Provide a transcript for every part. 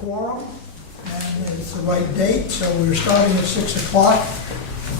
quorum, and it's the right date, so we're starting at 6 o'clock.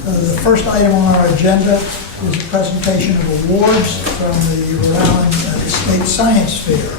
The first item on our agenda is a presentation of awards from the Rhode Island State Science Fair.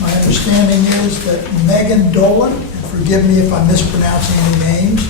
My understanding is that Megan Dolan, and forgive me if I'm mispronouncing any names,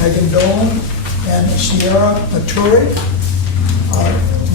Megan Dolan and Sierra Maturi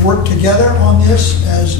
worked together on this as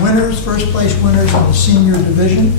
winners, first place winners in the senior division.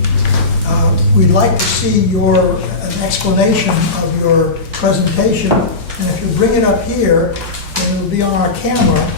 We'd like to see an explanation of your presentation, and if you bring it up here, then it'll be on our camera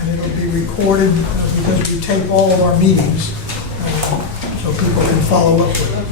and it'll be recorded because we tape all of our meetings so people can follow up with it.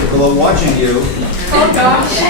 People are watching you. Oh gosh.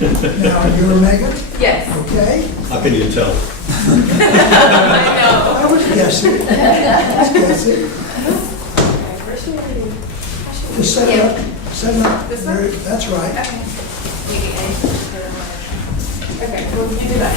Now, you're Megan? Yes. Okay. How can you tell? I was guessing. Just set it up. Set it up. This one? That's right. Okay, well, you do that.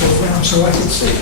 Go around so I can see.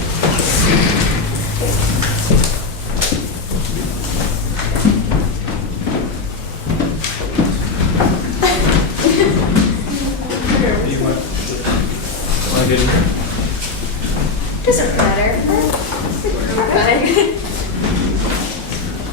Doesn't matter.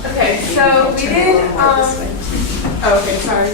Okay, so we did, oh, okay, sorry.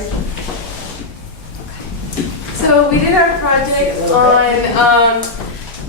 So we did our project on,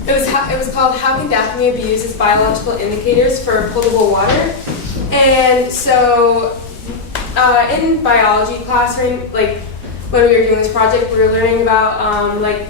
it was called How Can Daphnia Be Used as Biological Indicators for Potable Water? And so in biology class, when we were doing this project, we were learning about like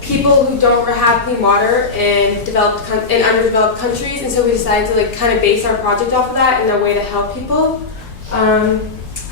people who don't have clean water in underdeveloped countries, and so we decided to kind of base our project off of that in a way to help people.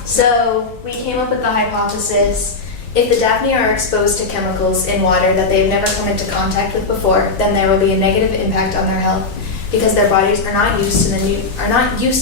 So we came up with the hypothesis, if the Daphnia are exposed to chemicals in water that they've never come into contact with before, then there will be a negative impact on their health because their bodies are not used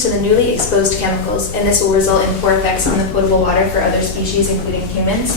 to the newly exposed chemicals, and this will result in poor effects on the potable water for other species, including humans.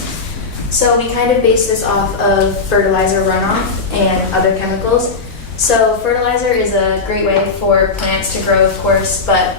So we kind of base this off of fertilizer runoff and other chemicals. So fertilizer is a great way for plants to grow, of course, but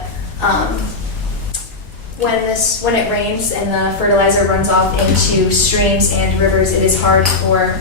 when it rains and the fertilizer runs off into streams and rivers, it is hard for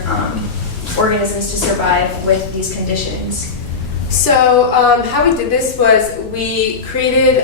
organisms to survive with these conditions. So how we did this was we created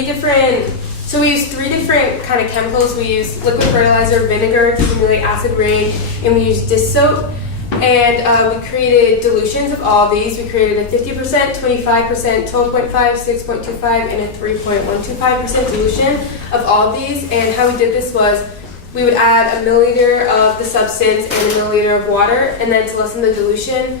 we used three different kind of chemicals. We used liquid fertilizer, vinegar to simulate acid rain, and we used dish soap. And we created dilutions of all of these. We created a 50%, 25%, 12.5, 6.25, and a 3.125% dilution of all of these. And how we did this was we would add a milliliter of the substance and a milliliter of water, and then to lessen the dilution,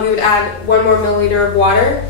we would add 1 more milliliter of water.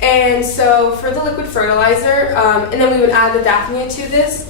And so for the liquid fertilizer, and then we would add the Daphnia to this.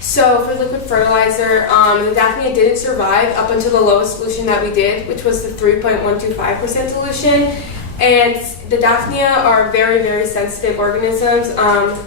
So for liquid fertilizer, the Daphnia didn't survive up until the lowest solution that we did, which was the 3.125% dilution. And the Daphnia are very, very sensitive organisms.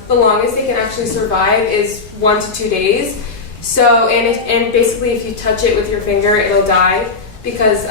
The longest they can actually survive is 1 to 2 days. So, and basically if you touch it with your finger, it'll die because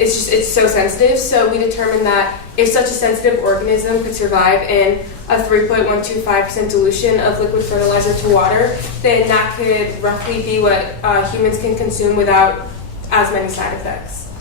it's so sensitive. So we determined that if such a sensitive organism could survive in a 3.125% dilution of liquid fertilizer to water, then that could roughly be what humans can consume without as many side effects.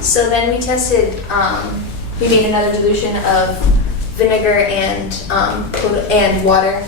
So then we tested, we made another dilution of vinegar and water.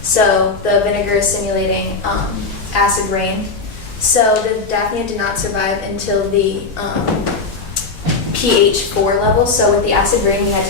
So the vinegar is simulating acid rain. So the Daphnia did not survive until the pH 4 level. So with the acid rain, we had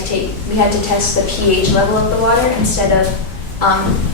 to test the pH level of the water instead of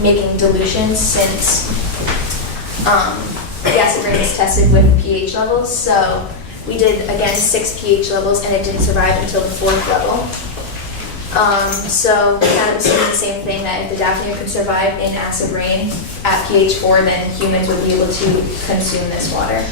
making dilutions, since the acid rain is tested with pH levels. So we did again 6 pH levels, and it didn't survive until the 4th level. So we kind of assumed the same thing, that if the Daphnia could survive in acid rain at pH 4, then humans would be able to consume this water.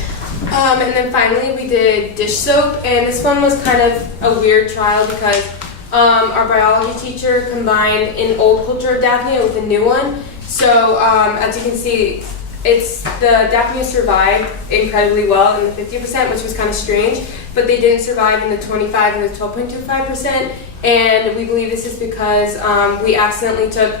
And then finally we did dish soap, and this one was kind of a weird trial because our biology teacher combined an old culture of Daphnia with a new one. So as you can see, the Daphnia survived incredibly well in the 50%, which was kind of strange, but they didn't survive in the 25 and the 12.25%. And we believe this is because we accidentally took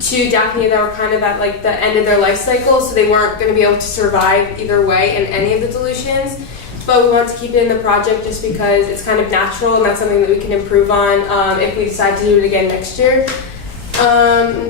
2 Daphnia that were kind of at like the end of their life cycle, so they weren't going to be able to survive either way in any of the dilutions. But we want to keep it in the project just because it's kind of natural, and that's something that we can improve on if we decide to do it again next year.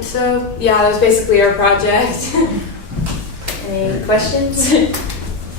So yeah, that was basically our project. Any questions?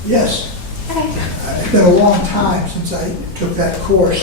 Yes. Okay. It's been a long time since I took that course.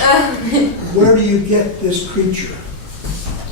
Where do you get this creature?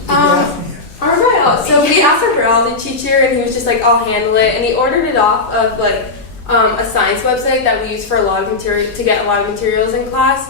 The Daphnia? So we asked our biology teacher, and he was just like, "I'll handle it," and he ordered it off of like a science website that we use for a lot of material to get a lot of materials in class,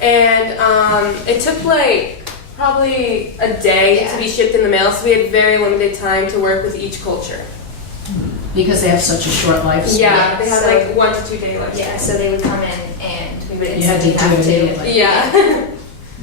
and it took like probably a day to be shipped in the mail, so we had very limited time to work with each culture. Because they have such a short lifespan. Yeah, they have so- like 1 to 2 day lifespan. Yeah, so they would come in and we would You had to instantly have do it to. immediately. Yeah.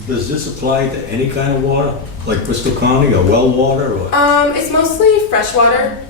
Does this apply to any kind of water, like Bristol County or well water or? It's mostly fresh water.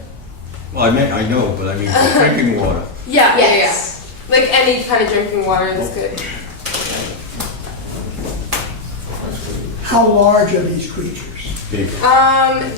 Well, I know, but I mean for drinking water. Yeah, Yes. yeah. Like any kind of drinking water is good. How large are these creatures? Big.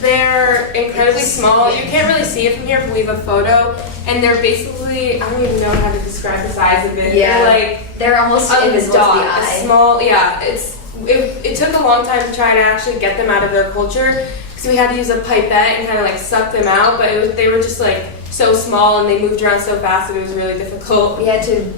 They're incredibly small. You can't really see it from here, but we have a photo, and they're basically, I don't even know how to describe the size of it. Yeah. They're like They're almost a invisible to the dot, a eye. small, yeah. It took a long time to try to actually get them out of their culture, because we had to use a pipette and kind of like suck them out, but they were just like so small and they moved around so fast that it was really difficult. We had to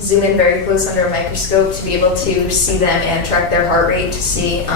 zoom in very close under a microscope to be able to see them and track their heart rate to see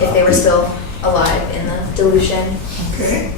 if they were still alive in the dilution. Okay.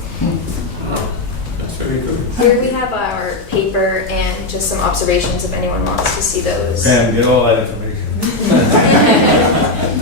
That's very good. Here we have our paper and just some observations if anyone wants to see those. And get all that information.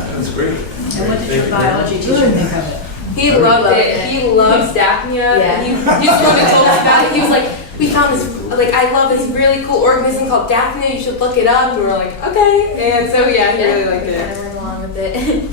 That's great. And what did your biology teacher think of it? He loved it. He loves Daphnia. Yeah. He's the one who told us about it. He was like, we found this, like, I love this really cool organism called Daphnia. You should look it up. And we were like, okay. And so, yeah, he really liked Kind it. of went along with it.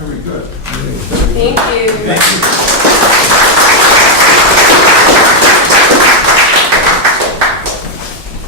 Very good. Thank you.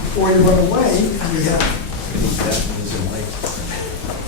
Before you run away, we have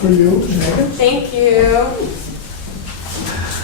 for you, Megan, Thank you.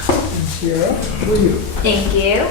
and Sierra, for you. Thank you.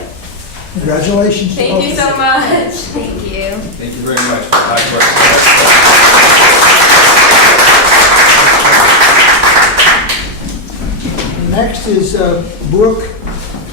Congratulations. to Thank both you of so much. Thank you. Thank you very much for hard work. Next is Brooke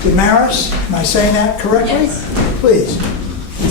Damaris. Am I saying that correctly? Yes. Please.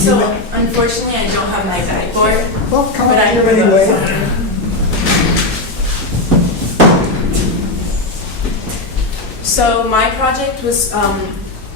So unfortunately, I don't have my backboard, Well, come but on I here have anyway. So my project was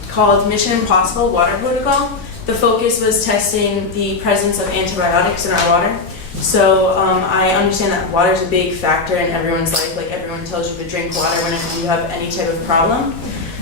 called Mission Impossible Water Protocol. The focus was testing the presence of antibiotics in our water. So I understand that water is a big factor in everyone's life. Like everyone tells you to drink water whenever you have any type of problem.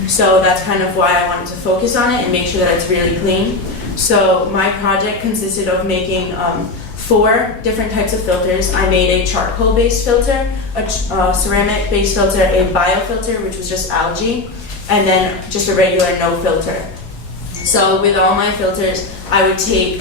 So that's kind of why I wanted to focus on it and make sure that it's really clean. So my project consisted of making 4 different types of filters. I made a charcoal-based filter, a ceramic-based filter, a biofilter, which was just algae, and then just a regular no filter. So with all my filters, I would take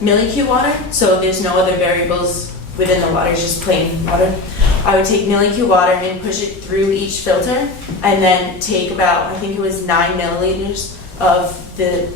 millicue water, so there's no other variables within the water, it's just plain water. I would take millicue water and push it through each filter, and then take about, I think it was 9 milliliters of the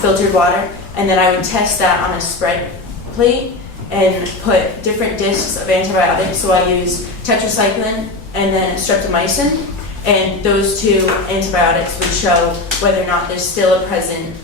filtered water, and then I would test that on a spread plate and put different discs of antibiotics. So I use tetracycline and then streptomycin, and those 2 antibiotics would show whether or not there's still a presence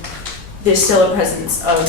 of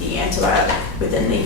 the antibiotic within the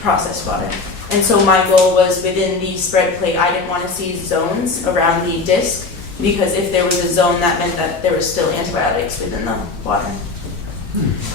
processed water. And so my goal was within the spread plate, I didn't want to see zones around the disc, because if there was a zone, that meant that there was still antibiotics within the water.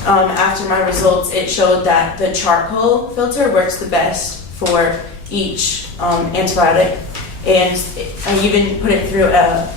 After my results, it showed that the charcoal filter works the best for each antibiotic, and I even put it through a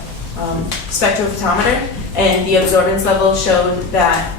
spectrophotometer, and the absorbance level showed that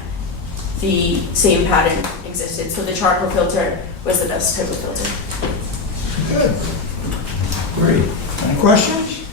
the same pattern existed. So the charcoal filter was the best type of filter. Good. Great. Any questions?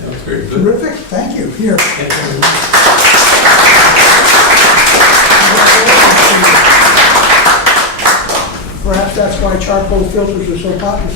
That was very good. Terrific. Thank you. Here. Perhaps that's why charcoal filters are so popular.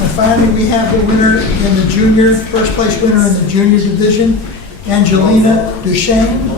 And finally, we have the winner in the junior, first place winner in the junior division, Angelina Duchesne.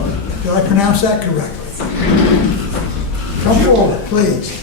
Did I pronounce that correctly? Come forward, please.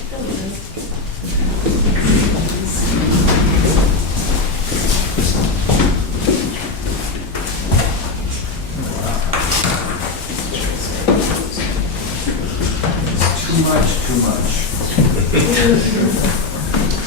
Too much.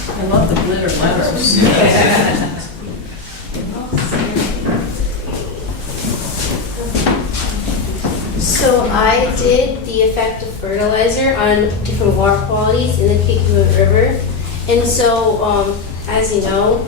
I love the glitter letters. So I did the effect of fertilizer on different water qualities in the Kikkoman River. And so, as you know,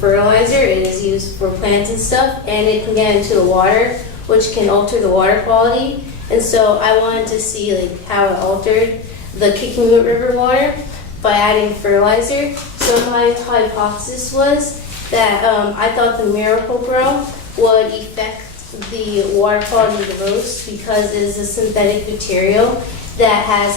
fertilizer is used for plants and stuff, and it can get into the water, which can alter the water quality. And so I wanted to see like how it altered the Kikkoman River water by adding fertilizer. So my hypothesis was that I thought the Miracle Grow would affect the water quality the most because it is a synthetic material that has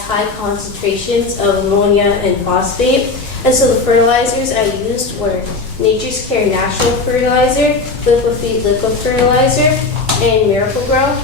high concentrations of ammonia and phosphate. And so the fertilizers I used were Nature's Care Natural Fertilizer, Liquid Feed Liquid Fertilizer, and Miracle Grow.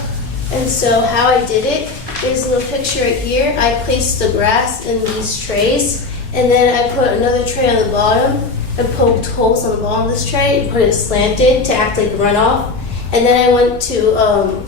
And so how I did it is in the picture right here. I placed the grass in these trays, and then I put another tray on the bottom and poked holes on the bottom of this tray and put it slanted to act like runoff. And then I went to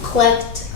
collect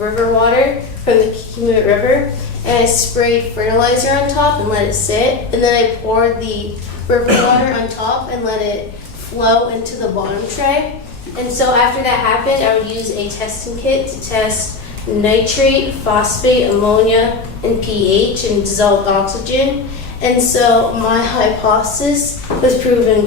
river water from the Kikkoman River, and I sprayed fertilizer on top and let it sit. And then I poured the river water on top and let it flow into the bottom tray. And so after that happened, I would use a testing kit to test nitrate, phosphate, ammonia, and pH, and dissolved oxygen. And so my hypothesis was proven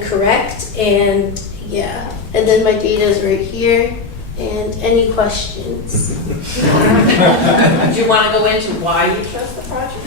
correct, and yeah. And then my data is right here. And any questions? Do you want to go into why you chose the project?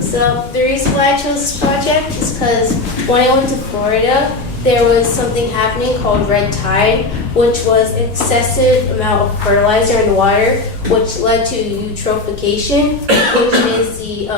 So the reason why I chose this project is because when I went to Florida, there was something happening called red tide, which was excessive amount of fertilizer in the water, which led to eutrophication, which is the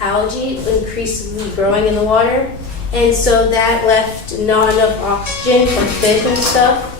algae increasingly growing in the water. And so that left not enough oxygen for fish and stuff.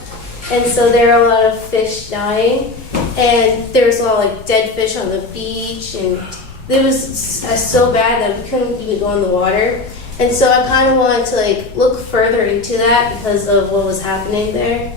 And so there are a lot of fish dying. And there was a lot of like dead fish on the beach. And it was so bad that we couldn't even go in the water. And so I kind of wanted to like look further into that because of what was happening there.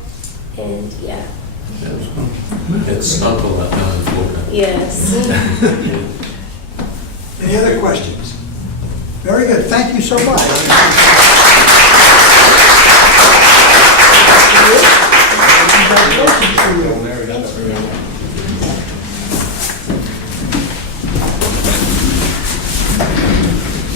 And yeah. It stunk a lot down in Florida. Yes. Any other questions? Very good, thank you so much. Congratulations to you.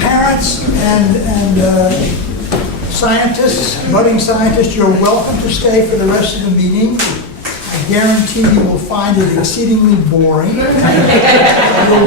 Parents and scientists, budding scientists, you're welcome to stay for the rest of the meeting. I guarantee you will find it exceedingly boring. You're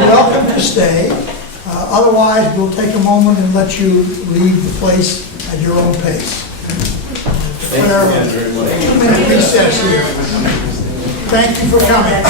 welcome to stay. Otherwise, we'll take a moment and let you leave the place at your own pace. Declare a 2-minute recess here. Thank you for coming.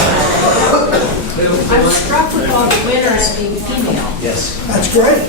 I'm struck with all the winners being female. That's great.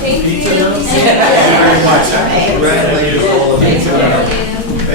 Thank you. Very much. Congratulations all of you.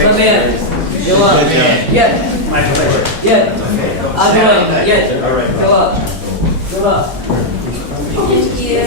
Come in. Go up. Yeah. My pleasure. Yeah. I'll go up. Yeah. All right. Go up. Go up. Thank you.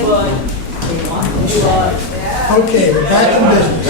Okay, we're back in business.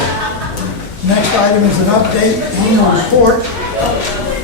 Next item is an update, annual report,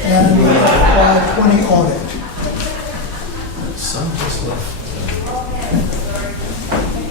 and FY 20 audit. Son just left.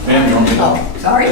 Ma'am, you want me to? Oh, sorry.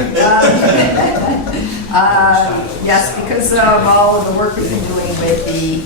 Yes, because of all of the work we've been doing with the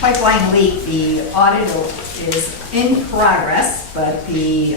pipeline leak, the audit is in progress, but the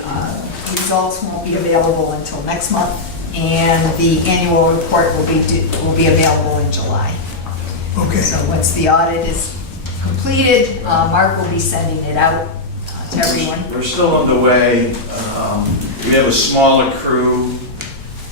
results won't be available until next month, and the annual report will be available in July. Okay. So once the audit is completed, Mark will be sending it out to everyone. We're still underway. We have a smaller crew,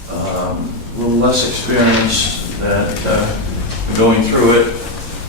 a little less experienced that are going through it,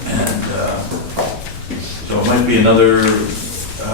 and be another,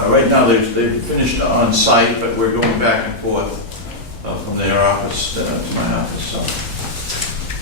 right now, they've finished on site, but we're going back and forth from their office to my office, so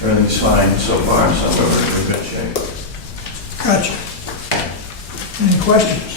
everything's fine so far, so we're in good shape. Gotcha. Any questions?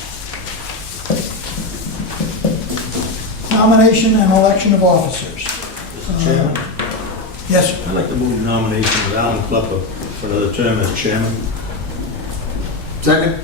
Nomination and election of officers. Mr. Chairman, Yes, sir. I'd like to move the nomination of Alan Klepper for another term as chairman. Second.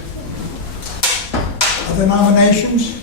Other nominations?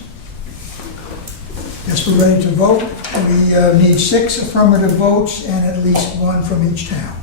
Guess we're ready to vote. We need 6 affirmative votes and at least 1 from each town.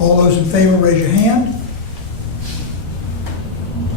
All those in favor, raise your hand.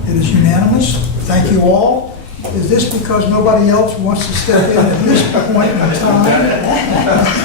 It is unanimous. Thank you all. Is this because nobody else wants to step in at this point in time?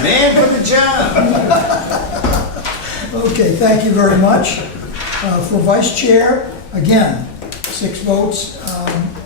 Man for the job! Okay, thank you very much. For vice chair, again, 6 votes,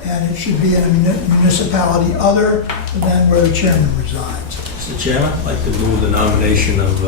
and it should be in a municipality other than where the chairman resides. Mr. Chairman, I'd like to move the nomination of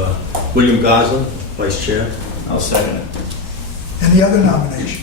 William Goslin, vice chair. I'll second it. Any other nominations?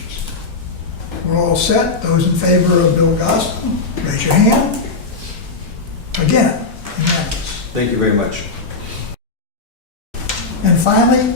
We're all set. Those in favor of Bill Goslin, raise your hand. Again, unanimous. Thank you very much. And finally,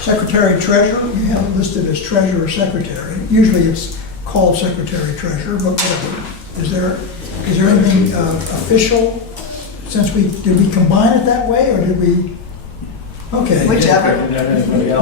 secretary treasurer, we have it listed as treasurer secretary. Usually it's called secretary treasurer, but whatever. Is there anything official? Since did we combine it that way, or did we? Okay. Whichever.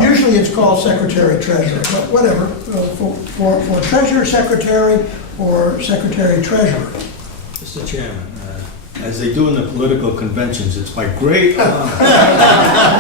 Usually it's called secretary treasurer, but whatever. For treasurer secretary or secretary treasurer. Mr. Chairman, as they do in the political conventions, it's my great honor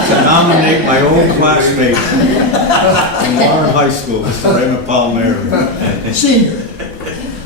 to nominate my old classmate from Warren High School, Mr. Raymond Palmieri. Senior.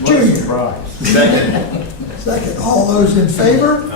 Junior. Second. All those in favor?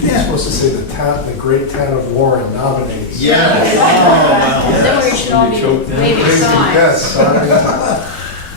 You're supposed to say the town, the great town of Warren nominates. Then we should all be waving signs. Yes, sorry.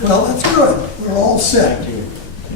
Well, that's good. We're all set.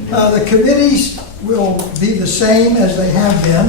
The committees will be the same as they have been.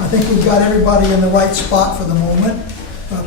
I think we've got everybody in the right spot for the moment.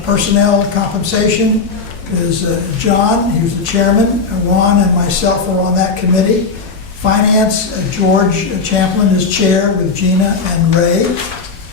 Personnel compensation is John, who's the chairman. Ron and myself are on that committee. Finance, George Champlin is chair with Gina and Ray.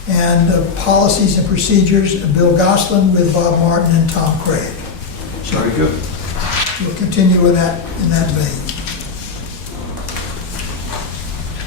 And policies and procedures, Bill Goslin with Bob Martin and Tom Craig. So Very good. we'll continue in that vein.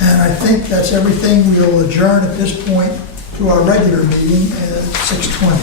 And I think that's everything. We'll adjourn at this point to our regular meeting at 6:20.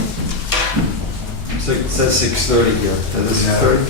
It says 6:30 here. That is 6:30?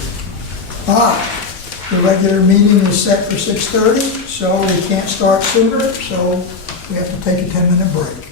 The regular meeting is set for 6:30, so we can't start sooner, so we have to take a 10-minute break.